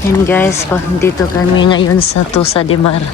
Yan guys, dito kami ngayon sa Tossa de Mar.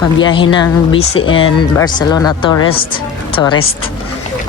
Pabiyahe ng BCN Barcelona Tourist.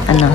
Ano?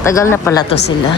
Tagal na pala to sila.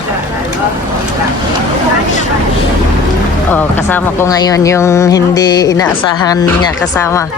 Oh, kasama ko ngayon yung hindi inaasahan nga kasama.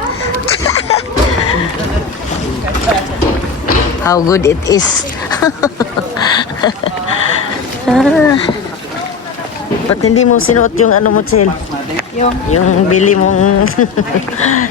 How good it is. Ba't hindi mo sinuot yung ano mo, Chel? Yung bili mong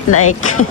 Nike.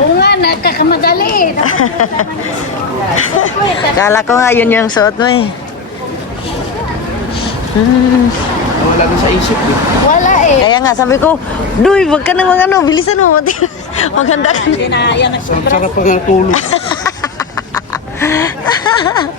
Oo nga, nakakamadali. Kala ko nga yun yung suot mo eh. Wala na sa isip eh. Wala eh. Kaya nga sabi ko, Duy, wag ka namang ano, bilisan mo. Maganda ka. Hindi na yan Ang sarap pa nga tulog.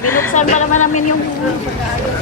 Binuksan pa naman namin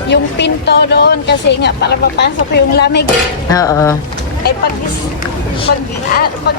yung pinto doon kasi nga para mapasok yung lamig. Oo. Ay pag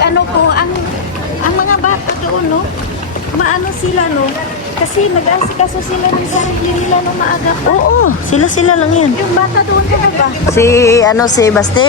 ano po, ang mga bata doon, no? Maano sila, no? Kasi nag-asikaso sila ng sarili nila nung maaga pa. Oo, sila lang yan. Yung bata doon talaga. Si Basti,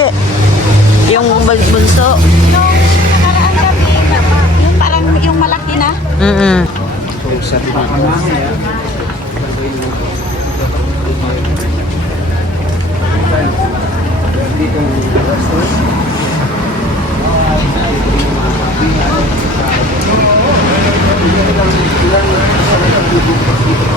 yung bunso. Nung nakaraan kami, yung parang yung malaki na. Sa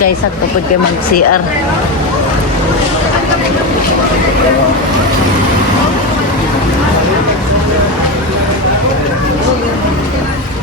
Guys, ako po kayo mag-CR.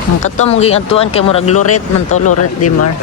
Ang kato mong gingantuan kay murag loret man to, loret di Mar.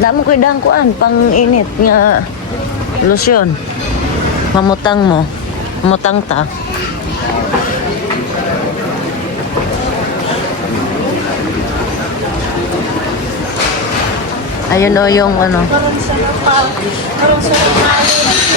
Damo ko'y dangkuan pang init nga lotion. Mamutang mo. Mamutang ta. Ayun o yung ano. Parang sa Nepal. Parang sa Nepal.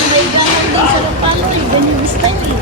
May ganyan din sa Nepal. Ganyan gusto niya.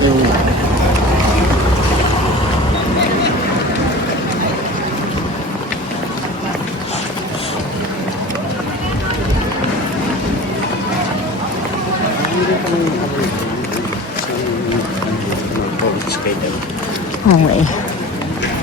Oo eh.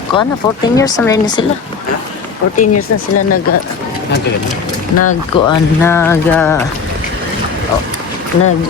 Kuha na, 14 years na rin sila. 14 years na sila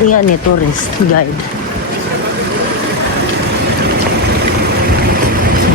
yan ni tourist guide.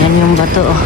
Yan yung bato oh.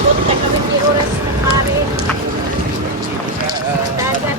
Punta kami ni Oras na pare. Dagat.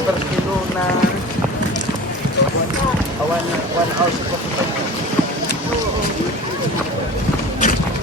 per kilo na 1 hour sa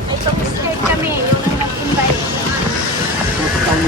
Itong stay kami, yung nag-invite. Kami,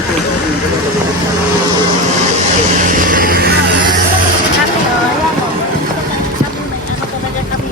ayan mo. Kami, may ano talaga kami.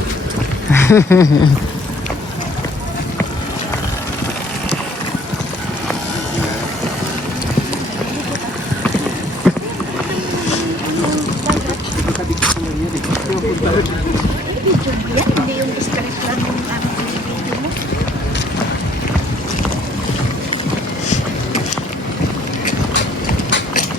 Yan, hindi yung stress lang yung ano video mo.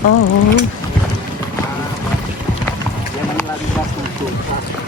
Oh.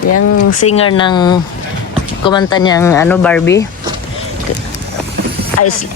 Yung singer ng kumanta niyang ano Barbie.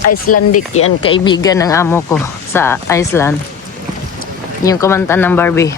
Icelandic yan, kaibigan ng amo ko sa Iceland. Yung kumanta ng Barbie.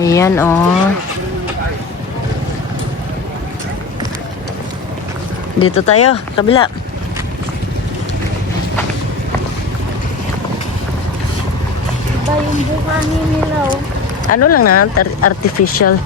Ayan oh. Dito tayo, kabila. Iba yung buhangin nila, oh. Ano lang na, artificial.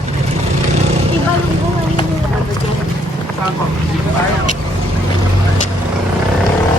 Iba yung buhangin nila.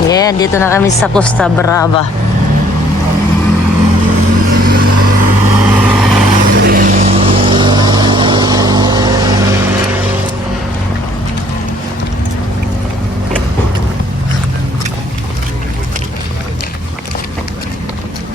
Yeah, dito na kami sa Costa Brava.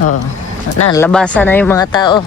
Oh, labasan na yung mga tao.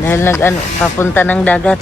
Dahil papunta ng dagat.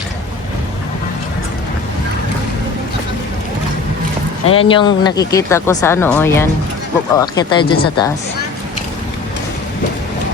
Ayan yung nakikita ko sa yan. Akyat tayo dyan sa taas.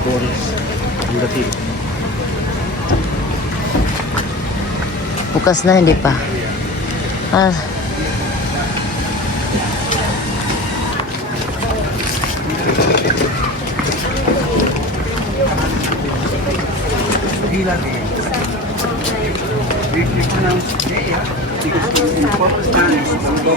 Boris. Ang dating. Bukas na, hindi pa. Ah.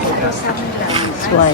That's why.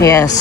Yes.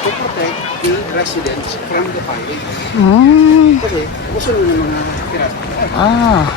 To protect the residents from the fire. Mm. Kasi gusto nyo ng mga pirata. Ah.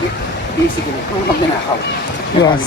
Basically, kung magnanakaw. Yes.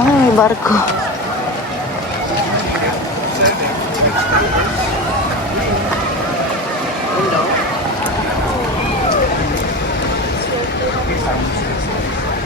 Ah, may barko.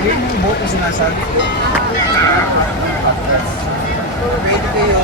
Hindi mo buo ko sinasabi. Pwede kayo.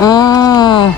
Ah.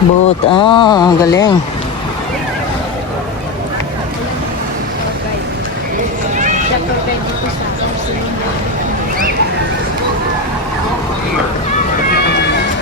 Boat. Ah, ang galing.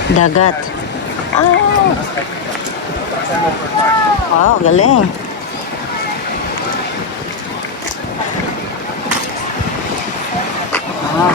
Dagat. Ah. Wow, galing. Ah.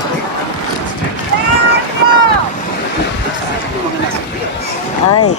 Ay.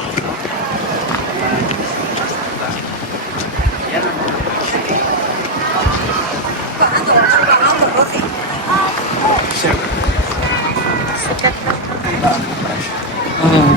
Mm.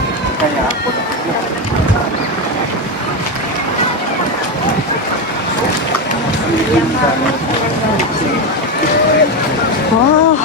Wow.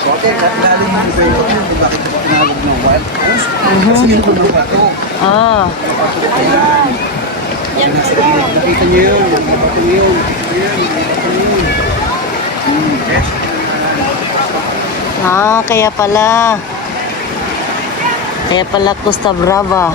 So, okay, lalim yung iba yun. Kung bakit ito tinawag ng wild house. Kasi yun po ng bato. Ah. Nakita niyo yun. Nakita niyo yun. Nakita niyo yun. Yes. Ah, kaya pala. Kaya pala Costa Brava.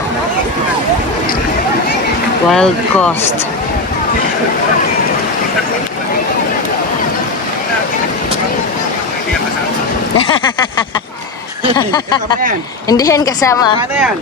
Wild Coast. Kasama yan. Hindi yan kasama. Ano yan?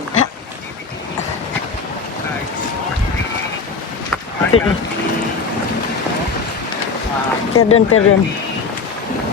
Perdon.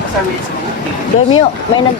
Kasama yan sa mga. Domyo, may nag...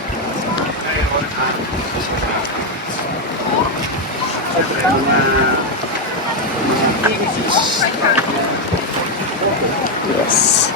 Yes.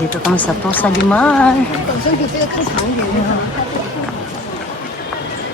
Dito kami sa Tosa de Mar.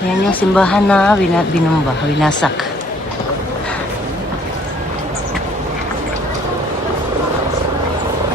Yan yung simbahan na binumba, winasak.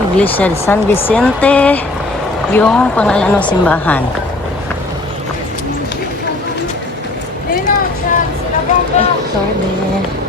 Iglesia de San Vicente, yung pangalan ng simbahan. Sorry.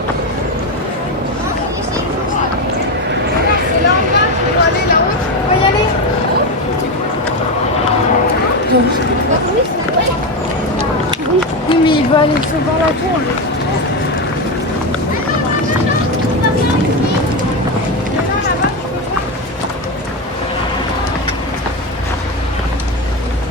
Oui, mais il va aller se voir la tour.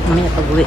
Mamaya pag-uwi.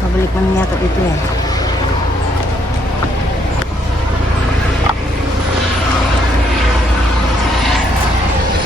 Pabalik man yata dito yan.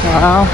Wow.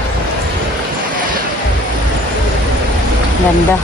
Ganda.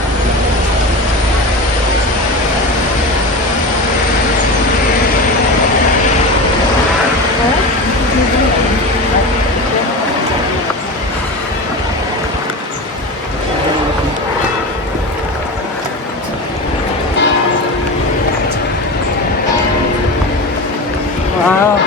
Wow.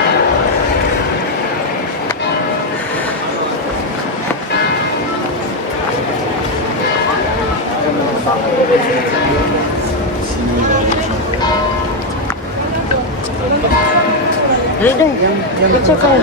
Picture kayo.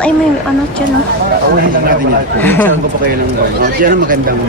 Ay may ano dyan, no? Pauhin lang natin yan. Saan ko pa kayo ng gold. Yan ang magandang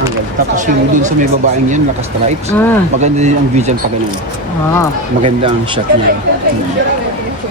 angle. Tapos yung dun sa may babaeng yan, naka-stripes. Maganda din ang view dyan pa ganun. Ah. Maganda ang shot niya.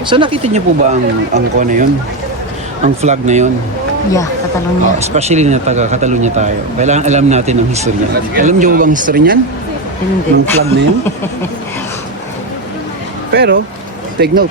So nakita niyo po ba ang ko na yun? Ang flag na yun? Yeah, Catalonia. Especially na taga Catalonia tayo. Kailangan alam natin ang history niya. Alam niyo ba ang history niyan? Hindi. Ng flag na yun? Pero, take note.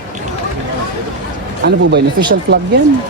Ano po ba yun? Official flag yan?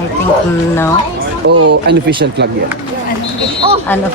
I think no. O unofficial flag yan? Ano,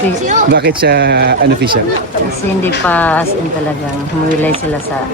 Bakit siya unofficial? kasi hindi pa as in talagang humilay sila sa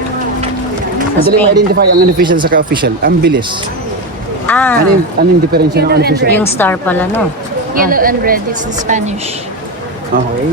Madali Spain. ma-identify ang unofficial sa ka-official. Ang bilis. Ah, Ano yung diferensya ng unofficial? yung star pala, no? Yellow and red is in Spanish. Okay.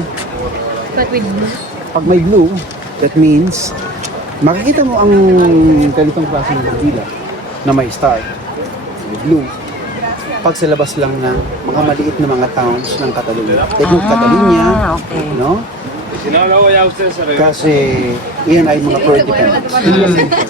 But with blue. Pag may blue, that means makikita mo ang ganitong klase ng bandila na may star. May blue. Pag sa labas lang ng mga maliit na mga towns ng Catalonia. Take note, Catalonia, okay. no? Kasi iyan ay mga pro-independence.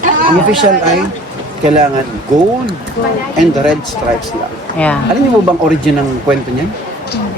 Ang official ay kailangan gold and the red stripes lang. Yeah. Alam niyo ba bang origin ng kwento niyan?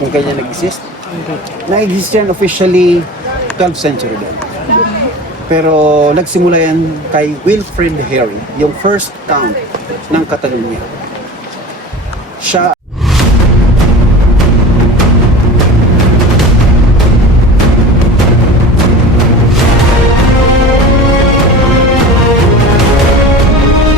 Kung kanya nag-exist? Hindi. Na-exist yan officially 12th century din. Pero nagsimula yan kay Wilfrid Harry, yung first count ng Catalonia. Siya